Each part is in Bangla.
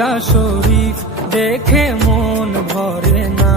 রোজা শরীফ দেখে মন ভরে না,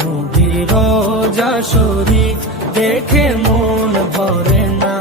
নবীর রোজা শরীফ দেখে মন ভরে না।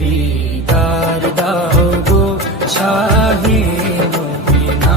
দিদার দাও গো শাহে মদিনা,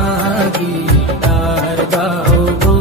দিদার দাও গো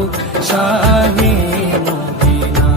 শাহে মদিনা।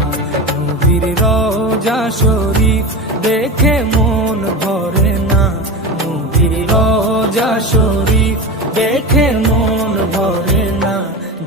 নবীর রোজা শরীফ দেখে মন ভরে না, নবীর রোজা শরীফ দেখে মন ভরে না।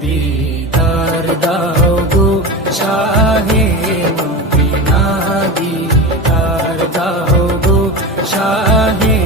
দিদার দাও গো শাহে মদিনা, দিদার দাও গো শাহে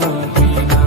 মদিনা।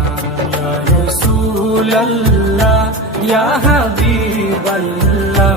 ইয়া রাসূলুল্লাহ ইয়া হাবিবাল্লাহ,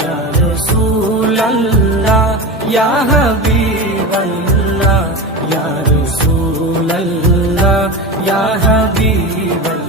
ইয়া রাসূলুল্লাহ ইয়া হাবিবাল্লাহ, ইয়া রাসূলুল্লাহ ইয়া হাবিবাল্লাহ,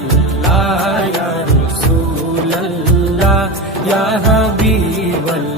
ইয়া রাসূলুল্লাহ ইয়া হাবিবাল্লাহ।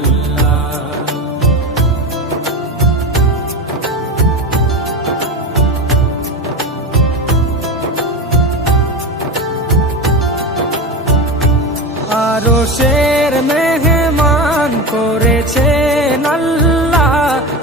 আরশের মেহমান করেছেন আল্লাহ,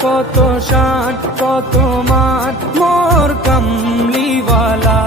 কত শান কত মান মোর কামলিওয়ালা।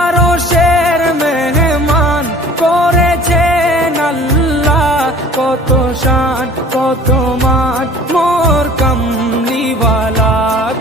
আরশের মেহমান করেছেন আল্লাহ, কত শান কত মান মোর কামলিওয়ালা,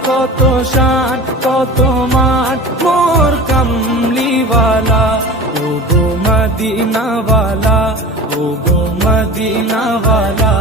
কত শান কত মান মোর কামলিওয়ালা। ও গো মদিনাওয়ালা, ও গো মদিনাওয়ালা,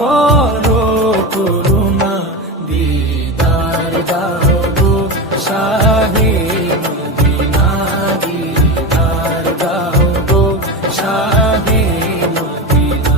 করো করুণা, দিদার দাও গো শাহে মদিনা, দিদার দাও গো শাহে মদিনা।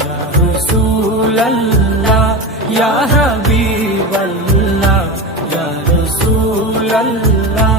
ইয়া রাসূলুল্লাহ ইয়া হাবিবাল্লাহ, ইয়া রাসূলুল্লাহ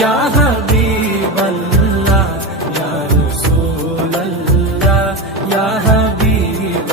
ইয়া হাবিবাল্লাহ, ইয়া রাসূলুল্লাহ ইয়া হাবিবাল্লাহ,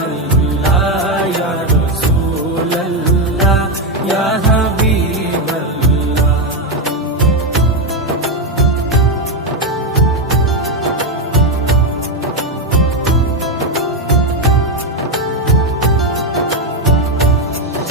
ইয়া রাসূলুল্লাহ ইয়া হাবিবাল্লাহ।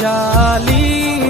জালি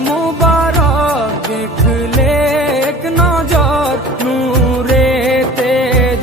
মুবারক দেখলে এক নজর, নূরেতে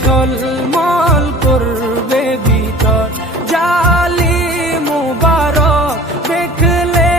ঝলমল করবে ভিতর। জালি মুবারক দেখলে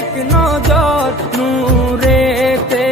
এক নজর, নূরেতে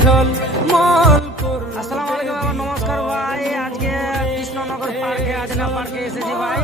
ঝলমল করবে। আসসালামু আলাইকুম, নমস্কার ভাই। আজকে কৃষ্ণনগর পার্কে আজনা পার্কে এসেছি ভাই।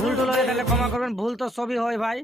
ভুল টুল হয়ে তাহলে ক্ষমা করবেন, ভুল তো সবই হয় ভাই।